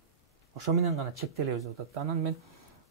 ошо менен гана чектелебиз деп атат. Анан мен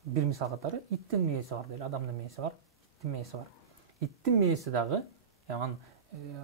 бир мисал катары иттин мээси бар дейли, адамдын мээси бар, иттин мээси бар. Иттин мээси дагы, анан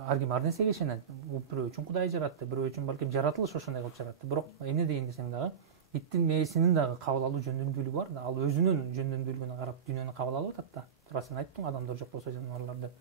ар ким ар нерсеге ишенет. Бирөө үчүн Кудай жаратты, бирөө үчүн балким жаратылыш ошондой кылып жаратты. Бирок эмне дейин десең дагы, иттин мээсинин дагы кабыл алуу жөндөмдүүлүгү бар да. Ал өзүнүн жөндөмдүүлүгүнө карап дүйнөнү кабыл алып атат да. Туура сен айттың, адамдар жок болсо жаныбарлар деп.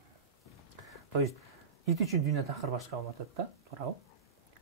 То есть ит үчүн дүйнө такыр башка болуп атат да, туурабы?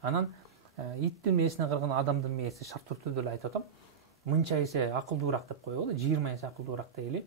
Анан иттин мээсине караганда адамдын мээси шарттуу түрдө эле айтып атам, мынча эсе акылдуураак деп коелу, 20 эсе акылдуураак дейли.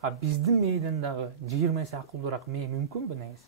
А биздин мээден дагы 20 эсе акылдуураак мээ мүмкүнбү негизи?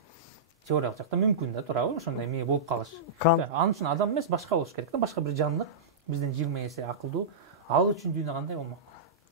Теориялык жакта мүмкүн да, туурабы? Ошондой мээ болуп калыш. Ал үчүн адам эмес, башка болуш керек да, башка бир жандык бизден 20 эсе акылдуу. Ал үчүн дүйнө кандай болмок?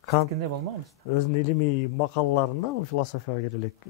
Канткандай болмок эмес. Өзүнүн илимий макалаларында, философияга келелек,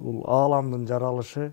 бул ааламдын жаралышы,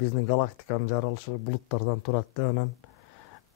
биздин галактиканын жаралышы булуттардан турат да, анан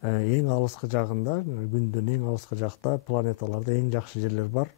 эң алыскы жагында, күндүн эң алыскы жакта планеталарда эң жакшы жерлер бар.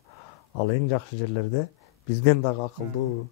Ал эң жакшы жерлерде бизден дагы акылдуу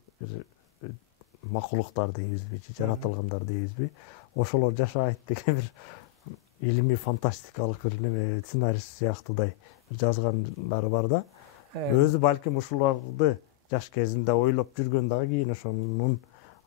макулуктар дейбизби, жаратылгандар дейбизби, ошолор жашайт деген бир илимий фантастикалык бир неме сценарий сыяктуудай жазгандары бар да. Өзү балким ушуларды жаш кезинде ойлоп жүргөн дагы кийин ошонун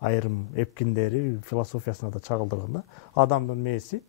айрым эпкиндери философиясына да чагылдырган да. Адамдын мээси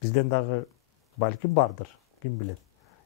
бизден дагы балким бардыр, ким билет.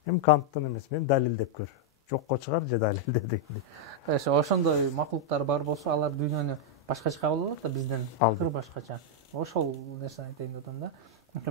Эми Канттын эмес, мен далилдеп көр. Жокко чыгар же далилде дегендей. Ошондой макулуктар бар болсо, алар дүйнөнү башкача кабыл алат да, бизден такыр башкача. Ошол нерсени айтайын деп атам да.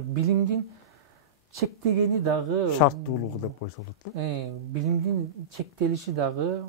Билимдин чектегени дагы Шарттуулугу деп койсо болот да. Билимдин чектелиши дагы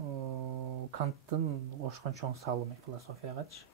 Канттын кошкон чоң салымы философиягачы.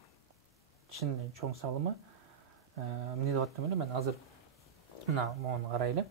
Чын чоң салымы. Эмне деп аттым эле мен азыр мына мону карайлы.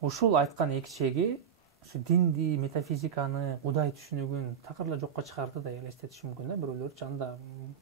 Ушул айткан эки чеги динди, метафизиканы, Кудай түшүнүгүн такырла жокко чыгарды да элестетиши мүмкүн да. Бирөөлөр анда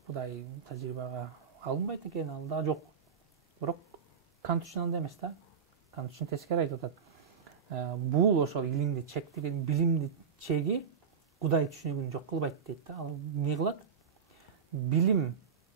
Кудай тажрыйбага алынбайт экен, ал да жок. Бирок Кант үчүн андай эмес да. Кант үчүн тескери айтып атат. Бул ошол илимди чектеген билимди чеги Кудай түшүнүгүн жок кылбайт дейт да. Ал эмне кылат? Билим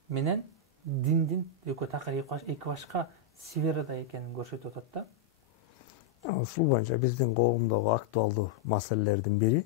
менен диндин экөө такыр эки башка сферада экенин көрсөтүп атат да. Ушул боюнча биздин коомдогу актуалдуу маселелердин бири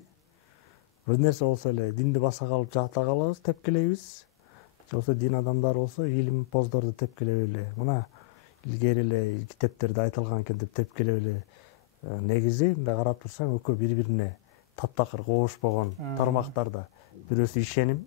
бир нерсе болсо эле динди баса калып жата калабыз, тепкилейбиз. Же болбосо дин адамдары болсо илим поздорду тепкилеп эле, мына илгери эле китептерде айтылган экен деп тепкилеп эле. Негизи мындай карап турсаң экөө бири-бирине таптакыр кошпогон тармактарда. Бирөөсү ишеним,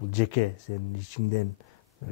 бул жеке сенин ичиңден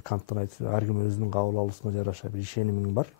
Канттын айтышы ар ким өзүнүн кабыл алуусуна жараша бир ишенимиң бар,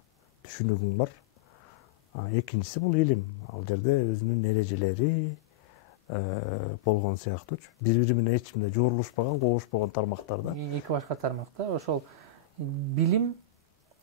түшүнүгүң бар. Экинчиси бул илим. Ал жерде өзүнүн эрежелери болгон сыяктуучу. Бири-бири менен эч кимде жорулушпаган, кошпогон тармактарда. Эки башка тармакта ошол билим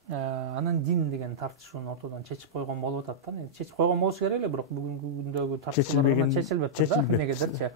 анан дин деген тартышууну ортодон чечип койгон болуп атат да. Чечип койгон болушу керек эле, бирок бүгүнкү күндөгү тартышуулар чечилбеп турат да, эмнегедирчи.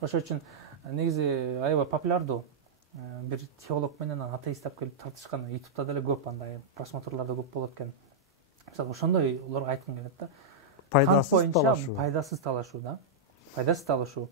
Ошол үчүн негизи аябай популярдуу. Бир теолог менен атеисттеп келип тартышкан YouTube'да деле көп, андай просмотрларда көп болот экен. Мисалы ошондой уларга айткым келет да. Пайдасыз талашуу. Пайдасыз талашуу да. Пайдасыз талашуу.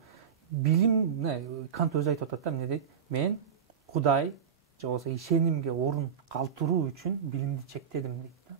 Билим, Кант өзү айтып атат да, эмне дейт? Мен Кудай же болбосо ишенимге орун калтыруу үчүн билимди чектедим дейт да.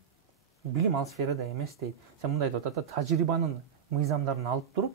Билим ал сферада эмес дейт. Сен мындай деп атат да, тажрыйбанын мыйзамдарын алып туруп,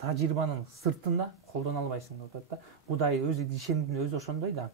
тажрыйбанын сыртында колдоно албайсың деп атат да. Кудай өзү ишенимдин өзү ошондой да.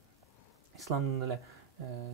Исламдын эле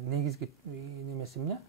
негизги немеси эмне?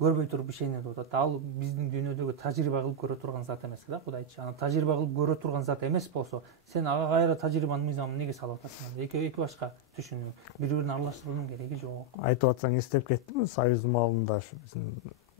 Көрбөй туруп ишенип атат. Ал биздин дүйнөдөгү тажрыйба кылып көрө турган зат эмес да, Кудайчы. Аны тажрыйба кылып көрө турган зат эмес болсо, сен ага кайра тажрыйбанын мыйзамын неге салып атасың? Эки башка түшүнүү, бири-бирин аралаштыруунун кереги жок. Айтып атсаң эстеп кеттим. Союз маалында ушу биздин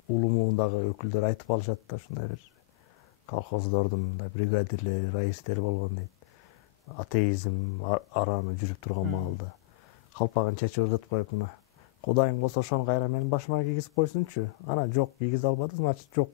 улумундагы өкүлдөр айтып алышат да, ушундай бир колхоздордун мындай бригадирлери, раистери болгон дейт. Атеизм араны жүрүп турган маалда калпагын чечип ырдытып коюп, мына Кудайың болсо ошону кайра менин башыма кийгизип койсунчу. Ана жок, кийгизе албады, значит жок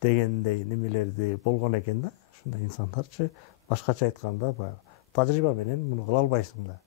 дегендей немелерди болгон экен да. Ушундай инсандарчы башкача айтканда баягы тажрыйба менен муну кыла албайсың да.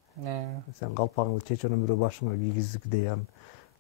Сен калпагыңды чеченен бирөө башыңа кийгизгидей аны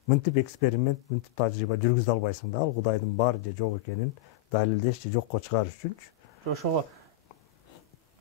мынтип эксперимент, мынтип тажрыйба жүргүзө албайсың да. Ал Кудайдын бар же жок экенин далилдеш же жокко чыгарыш үчүнчү. Ошого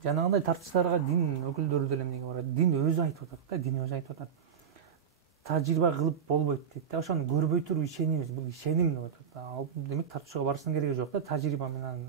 жанагындай тартыштарга дин өкүлдөрү деле эмнеге барат? Дин өзү айтып атат да, дин өзү айтып атат. Тажрыйба кылып болбойт дейт да. Ошону көрбөй туруп ишенебиз. Бул ишеним деп атат. Ал демек тартышууга барыштын кереги жок да, тажрыйба менен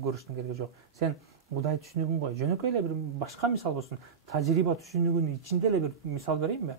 көрүштүн кереги жок. Сен Кудай түшүнүгүн кой. Жөнөкөй эле бир башка мисал болсун. Тажрыйба түшүнүгүнүн ичинде эле бир мисал берейинби?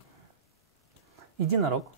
Единорог.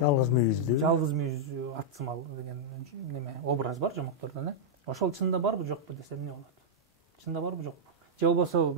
Жалгыз мүйүздүү атсымал деген неме образ бар жомоктордон, Ошол чынында барбы жокпу десе эмне болот? Чынында барбы жокпу? Же болбосо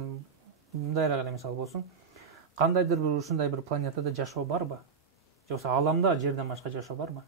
мындайраак эле мисал болсун. Кандайдыр бир ушундай бир планетада жашоо барбы? Же болбосо ааламда жерден башка жашоо барбы?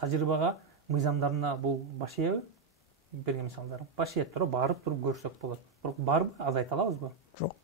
Тажрыйбага, мыйзамдарына бул баш ийеби? Берген мисалдарым. Баш ийет туруп, барып туруп көрсөк болот. Бирок барбы? Аз айта алабызбы? Жок.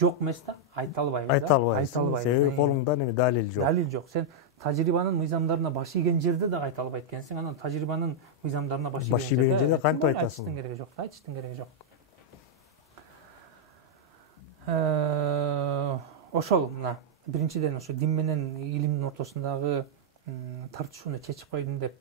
Жок эмес да, айта албайбыз. Айта албайсың. Себеби колуңда неме далил жок. Далил жок. Сен тажрыйбанын мыйзамдарына баш ийген жерде да айта албайт экенсиң. Анан тажрыйбанын мыйзамдарына баш ийген жерде кантип айтасың? Айтыштын кереги жок да, айтыштын кереги жок. Ошол мына биринчиден ошо дин менен илимдин ортосундагы тартышууну чечип койдум деп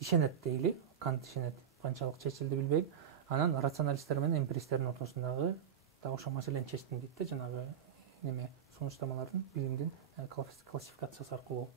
ишенет дейли. Кант ишенет. Канчалык чечилди билбейм. Анан рационалисттер менен эмпиристтердин ортосундагы да ошол маселени чечтим дейт да, жанагы неме сунуштамалардын билимдин классификациясы аркылуу.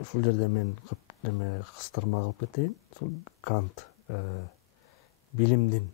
Ушул жерде мен неме кыстырма кылып кетейин. Кант билимдин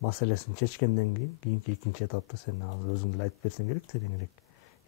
маселесин чечкенден кийинки экинчи этапта сен азыр өзүң деле айтып берсең керек, тереңирээк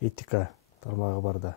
этика тармагы бар да.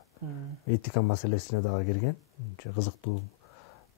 Этика маселесине дагы кирген. Кызыктуу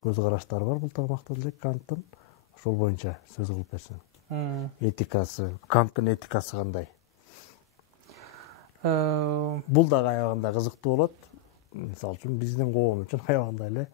көз караштары бар бул тармакта деле Канттын. Ошол боюнча сөз кылып берсең. Этикасы, Канттын этикасы кандай? Бул дагы аягында кызыктуу болот. Мисалы үчүн биздин коом үчүн аягында эле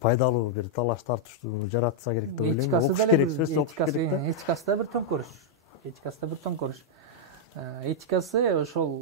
пайдалуу бир талаш тартыштууну жаратса керек деп ойлойм. Окуш керек, сөзсүз окуш керек да. Этикасы да бир төңкөрүш. Этикасы ошол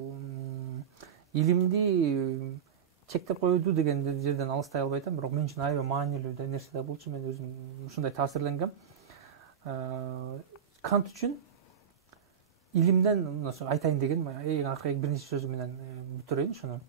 илимди чектеп коюуду деген жерден алыстай албай атам, бирок мен үчүн аябай маанилүү нерсе да болчу. Мен өзүм ушундай таасирленгем. Кант үчүн илимден айтайын деген эң акыркы биринчи сөзү менен бүтүрөйүн ушуну.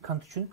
Кант үчүн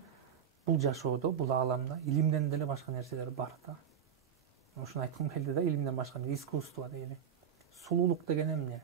бул жашоодо, бул ааламда илимден деле башка нерселер бар да. Ушуну айткым келди да, илимден башка искусство дейли. Сулуулук деген эмне?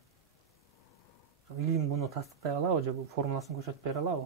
Илим буну тастыктай алабы же бул формуласын көрсөтүп бере алабы?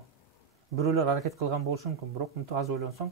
Бирөөлөр аракет кылган болушу мүмкүн, бирок мынтип аз ойлонсоң,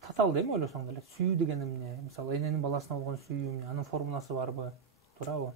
татаал эми ойлосоң деле. Сүйүү деген эмне? Мисалы, эненин баласына болгон сүйүү эмне? Анын формуласы барбы? Туурабы?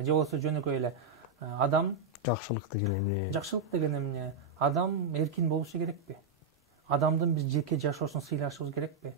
Же болбосо жөнөкөй эле адам жакшылык деген эмне? Жакшылык деген эмне? Адам эркин болушу керекпи? Адамдын биз жеке жашоосун сыйлашыбыз керекпи?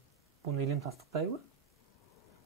Буну илим тастыктайбы?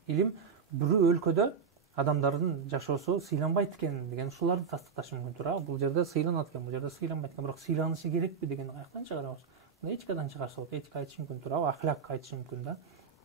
Илим бир өлкөдө адамдардын жашоосу сыйланбайт экен деген ушуларды тастыкташы мүмкүн, туурабы? Бул жерде сыйланат экен, бул жерде сыйланбайт экен, бирок сыйланышы керекпи дегенди каяктан чыгарабыз? Этикадан чыгарса болот, этика айтышы мүмкүн, туурабы? Ахляк айтышы мүмкүн да.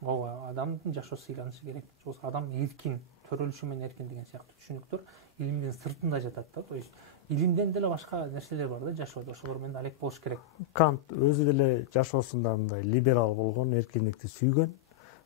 Ооба, адамдын жашоосу сыйланышы керек. Же болбосо адам эркин, төрөлүшү менен эркин деген сыяктуу түшүнүктөр илимдин сыртында жатат да. То есть илимден деле башка нерселер бар да жашоодо, ошолор менен алек болуш керек. Кант өзү деле жашоосунда мындай либерал болгон, эркиндикти сүйгөн,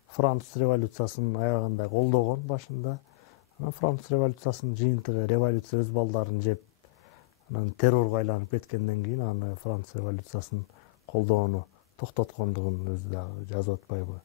Француз революциясын аягында колдогон башында. Француз революциясынын жыйынтыгы революция өз балдарын жеп, анан террорго айланып кеткенден кийин аны Француз революциясын колдоону токтоткондугун өзү дагы жазып атпайбы?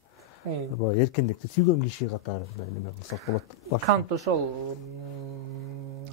Эркиндикти сүйгөн киши катары неме кылсак болот. Кант ошол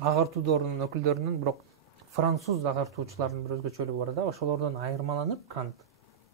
агартуудордун өкүлдөрүнүн, бирок француз агартуучулардын бир өзгөчөлүгү бар да. Ошолордон айырмаланып Кант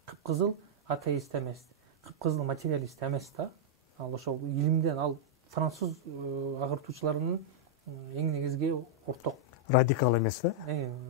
кыпкызыл атеист эмес, кыпкызыл материалист эмес да. Ал ошол илимден, ал француз агартуучуларынын эң негизги орток радикал эмес да.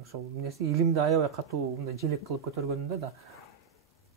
Ошол нерсе илимди аябай катуу мындай желек кылып көтөргөнүндө да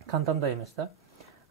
Кант андай эмес да.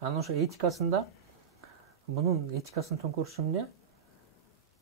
Анан ошо этикасында, бунун этикасын төңкөрүшү эмне?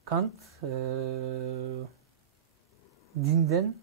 Кант динден,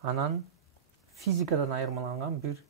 анан физикадан айырмаланган бир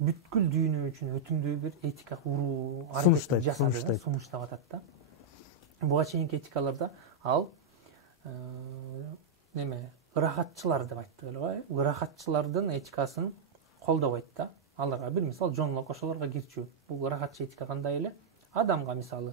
бүткүл дүйнө үчүн өтүмдүү бир этика куруу аракетин жасады, сунуштап атат да. Буга чейинки этикаларда ал ырахатчылар деп айтты эле, ырахатчылардын этикасын колдобойт да. Аларга бир мисал Джон Лок ошолорго кирчү. Бул ырахатчы этика кандай эле? Адамга мисалы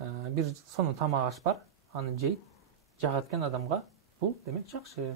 бир сонун тамак аш бар, аны жейт, жагат экен адамга, бул демек жакшы.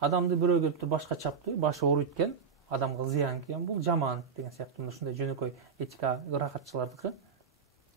Адамды бирөө келип туруп башка чапты, башы ооруйт экен, адамга зыян экен, бул жаман деген сыяктуу ушундай жөнөкөй этика ырахатчылардыкы.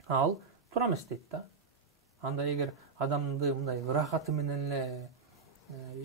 Ал туура эмес дейт да. Анда эгер адамды мындай ырахаты менен эле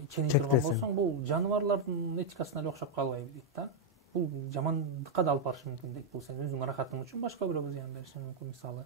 ченей турган болсоң, бул жаныбарлардын этикасына эле окшоп калбайбы дейт да. Бул жамандыкка да алып барышы мүмкүн дейт. Бул сен өзүң ырахатың үчүн башка бирөөгө зыян бериши мүмкүн мисалы.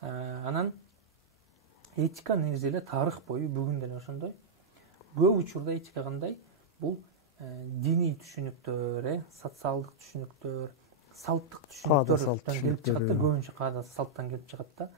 Анан этика негизи эле тарых бою бүгүн деле ошондой. Көп учурда этика кандай? Бул диний түшүнүктөр, социалдык түшүнүктөр, салттык түшүнүктөрдөн келип чыгат да, көбүнчө каада салттан келип чыгат да.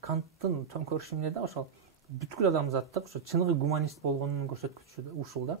Канттын төңкөрүшү эмне да? Ошол бүткүл адамзаттык, ошо чыныгы гуманист болгонун көрсөткүчү ушул да.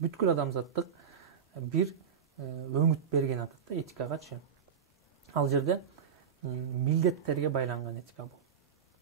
Бүткүл адамзаттык бир өңүт берген атат да этикагачы. Ал жерде милдеттерге байланган этика бул.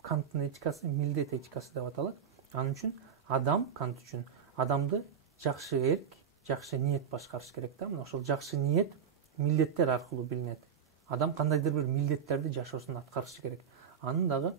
Канттын этикасы милдет этикасы деп аталат. Анын үчүн адам, Кант үчүн адамды жакшы эрк, жакшы ниет башкарыш керек да. Мына ошол жакшы ниет милдеттер аркылуу билинет. Адам кандайдыр бир милдеттерди жашоосунда аткарышы керек. Анын дагы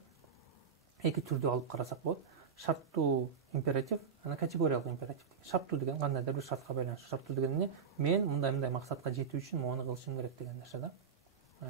эки түрдүү алып карасак болот. Шарттуу императив, ана категориялык императив. Шарттуу деген кандайдыр бир шартка байланыштуу. Шарттуу деген эмне? Мен мындай максатка жетүү үчүн мону кылышым керек деген нерсе да.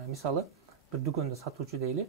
Мисалы, бир дүкөндө сатуучу дейли,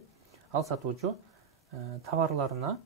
ал сатуучу товарларына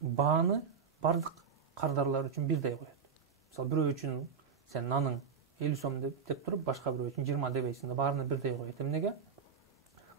бааны бардык кардарлар үчүн бирдей коет. Мисалы, бирөө үчүн сен наның 50 сом деп туруп, башка бирөө үчүн 20 дебейсиң да, баарына бирдей коет. Эмнеге?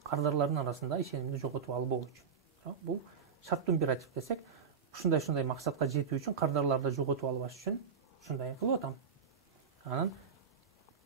Кардарлардын арасында ишенимди жоготуп албоо үчүн. Бул шарттуу императив десек, ушундай максатка жетүү үчүн кардарларды жоготуп албаш үчүн ушундай кылып атам. Анан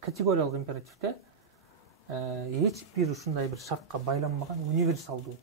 категориялык императивде эч бир ушундай бир шартка байланбаган универсалдуу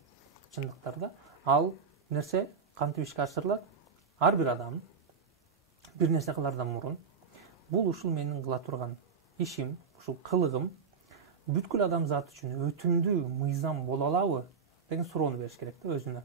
чындыктарда ал нерсе кантип ишке ашырылат? Ар бир адам бир нерсе кылардан мурун бул ушул менин кыла турган ишим, ушул кылыгым бүткүл адамзат үчүн өтүмдүү мыйзам боло алабы деген суроону бериш керек да өзүнө.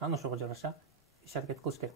Анан ошого жараша иш аракет кылыш керек.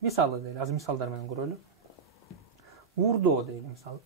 Мисалы дейли, азыр мисалдар менен көрөлү. Уурдоо дейли мисалы.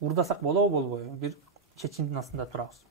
Уурдасак болобу болбойбу? Бир чечимдин астында турабыз.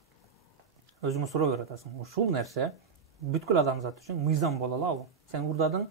Өзүңө суроо берип атасың. Ушул нерсе бүткүл адамзат үчүн мыйзам боло алабы? Сен уурдадың,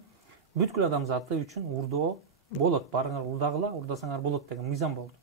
бүткүл адамзаты үчүн уурдоо болот. Барыңар уурдагыла, уурдасаңар болот деген мыйзам болду.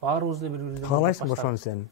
Баарыбыз эле бири-бирибизден Каалайсың ошону сен?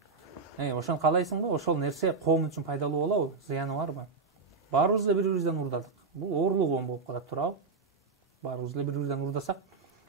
Ошону каалайсыңбы? Ошол нерсе коом үчүн пайдалуу болобу? Зыяны барбы? Баарыбыз эле бири-бирибизден уурдадык. Бул оорлук болуп калат, турабы? Баарыбыз эле бири-бирибизден уурдасак,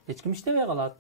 эч ким иштебей калат.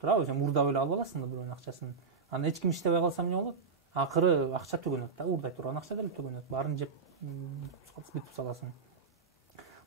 Турабы? Сен уурдап эле алып аласың да бирөөнүн акчасын. Анан эч ким иштебей калса эмне болот? Акыры акча төгөнөт да, уурдай турган акча деле төгөнөт. Баарын жеп бүтүп саласың.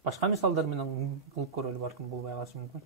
Башка мисалдар менен кылып көрөлү, балким болбой калышы мүмкүн.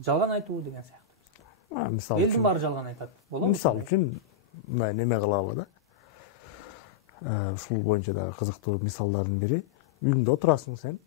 Жалган айтуу деген сыяктуу. Мисалы үчүн Элдин баары жалган айтат. Болобу? Мисалы үчүн мындай неме кылалы да. Ушул боюнча дагы кызыктуу мисалдардын бири. Үйүңдө отурасың сен.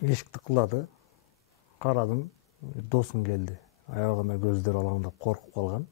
Эшикти кылады. Карадың, досуң келди. Аягына көздөр алаңдап коркуп калган.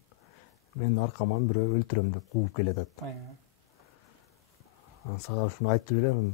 Мен аркаман бирөө өлтүрөм деп кууп келатат. Анан сага ушуну айтып берем,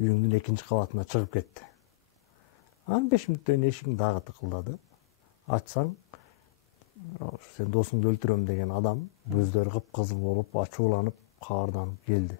үйүңдүн экинчи кабатына чыгып кетти. Анан 5 мүнөттөн эшигиң дагы тыкылдады. Ачсаң, сен досуңду өлтүрөм деген адам көздөрү кыпкызыл болуп, ачууланып, каарданып келди.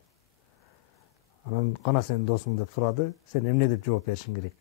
Анан кана сен досуң деп сурады, сен эмне деп жооп беришиң керек?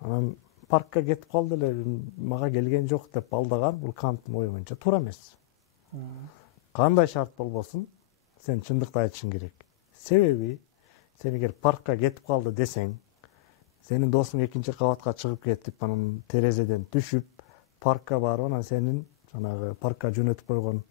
Анан паркка кетип калды эле, мага келген жок деп алдаган, бул Канттын ою боюнча туура эмес. Кандай шарт болбосун, сен чындыкты айтышың керек. Себеби, сен эгер паркка кетип калды десең, сенин досуң экинчи кабатка чыгып кетип, анан терезеден түшүп, паркка барып, анан сенин жанагы паркка жөнөтүп койгон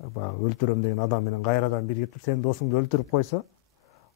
өлтүрөм деген адам менен кайрадан биригип сенин досуңду өлтүрүп койсо,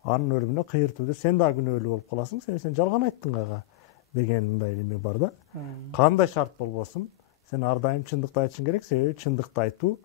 анын өлүмүнө кыйыртууда сен дагы күнөөлүү болуп каласың, сен жалган айттың ага деген мындай неме бар да. Кандай шарт болбосун, сен ар дайым чындыкты айтышың керек, себеби чындыкты айтуу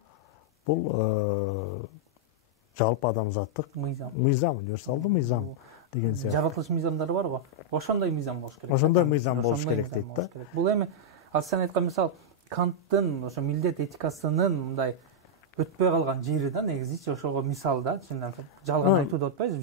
бул жалпы адамзаттык мыйзам, универсалдуу мыйзам деген сыяктуу. Жаратылыш мыйзамдары барбы? Ошондой мыйзам болуш керек. Ошондой мыйзам болуш керек дейт да. Бул эми ал сен айткан мисал Канттын ошо милдет этикасынын мындай өтпөй калган жери да, негизичи ошого мисал да, чындан жалган айтуу деп атпайбызбы?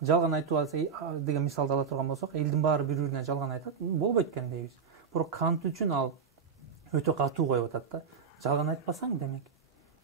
Жалган айтуу деген мисалды ала турган болсок, элдин баары бири-бирине жалган айтат, болбойт экен дейбиз. Бирок Кант үчүн ал өтө катуу коюп атат да. Жалган айтпасаң, демек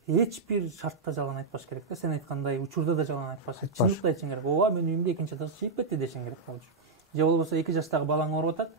эч бир шартта жалган айтпаш керек да. Сен айткандай учурда да жалган айтпаш. Чындыкты айтышың керек. Ооба, менин үйүмдө экинчи этаж чыйып кетти дешиң керек болчу. Же болбосо 2 жаштагы балаң ооруп атат,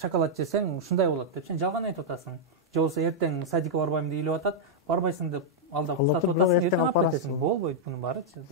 шоколад жесең ушундай болот деп сен жалган айтып атасың. Же болбосо эртең садикке барбайм деп ыйлап атат, барбайсың деп алдап уктатып атасың, эртең алып кетесиң. Болбойт бунун баарычы.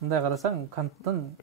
Мындай карасаң, Канттын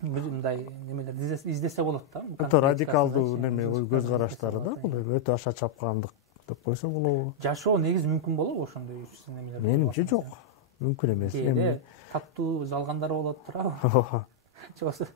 мындай немелер издесе болот да. Өтө радикалдуу неме көз караштары да, бул өтө аша чапкандык деп койсо болобу? Жашоо негизи мүмкүн болобу ошондой немелер? Менимче жок. Мүмкүн эмес. Кээде таттуу жалгандар болот турабы? Жоксу.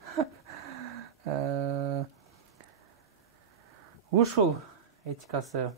Ушул этикасы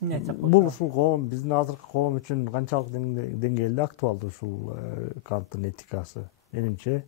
бул ушул коом, биздин азыркы коом үчүн канчалык деңгээлде актуалдуу ушул Канттын этикасы? Менимче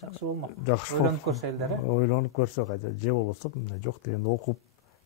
жакшы болмок. Ойлонуп көрсө элдер, ойлонуп көрсө кайда, же болбосо мындай жок дегенде окуп,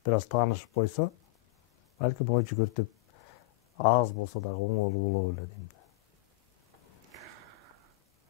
бир аз таанышып койсо, балким ой жүгүртүп аз болсо дагы оңолуу болобу эле дейм.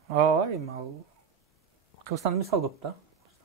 Ооба, эми ал Кыргызстанда мисал көп да.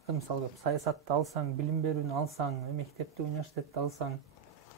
Мисал көп. Саясатты алсаң, билим берүүнү алсаң, мектепти, университетти алсаң,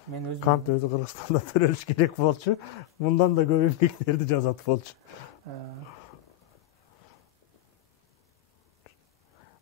мен өзүм Кант өзү Кыргызстанда төрөлүш керек болчу. Мындан да көп эмгектерди жазат болчу.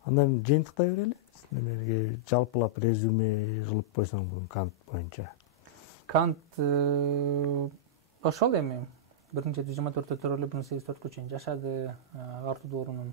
Андан жыйынтыктай берели. Немеге жалпылап резюме кылып койсоң бул Кант боюнча. Кант ошол эми 1724-тө төрөлүп 1804-кө чейин жашады. Артур доорунун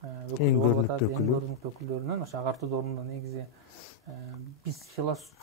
Эң көрүнүктүү өкүлү. көрүнүктүү өкүлдөрүнөн ошо агартуу орнунда негизи биз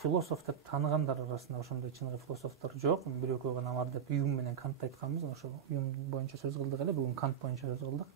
философ деп тааныгандар арасында ошондой чыныгы философтор жок. Бир экөө гана бар деп Юм менен Кантты айтканбыз. Ошо Юм боюнча сөз кылдык эле, бүгүн Кант боюнча сөз кылдык.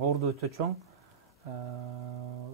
Орду өтө чоң,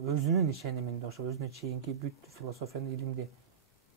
өзүнүн ишениминде ошо өзүнө чейинки бүт философияны, илимди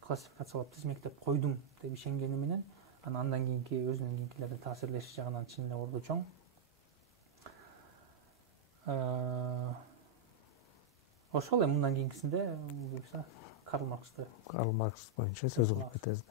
классификациялап тизмектеп койдум деп ишенгени менен андан кийинки өзүнүн кийинкилерди таасирлеши жагынан чын эле орду чоң. Ошол эми мындан кийинкисинде буюрса Карл Маркс боюнча сөз кылып кетебиз.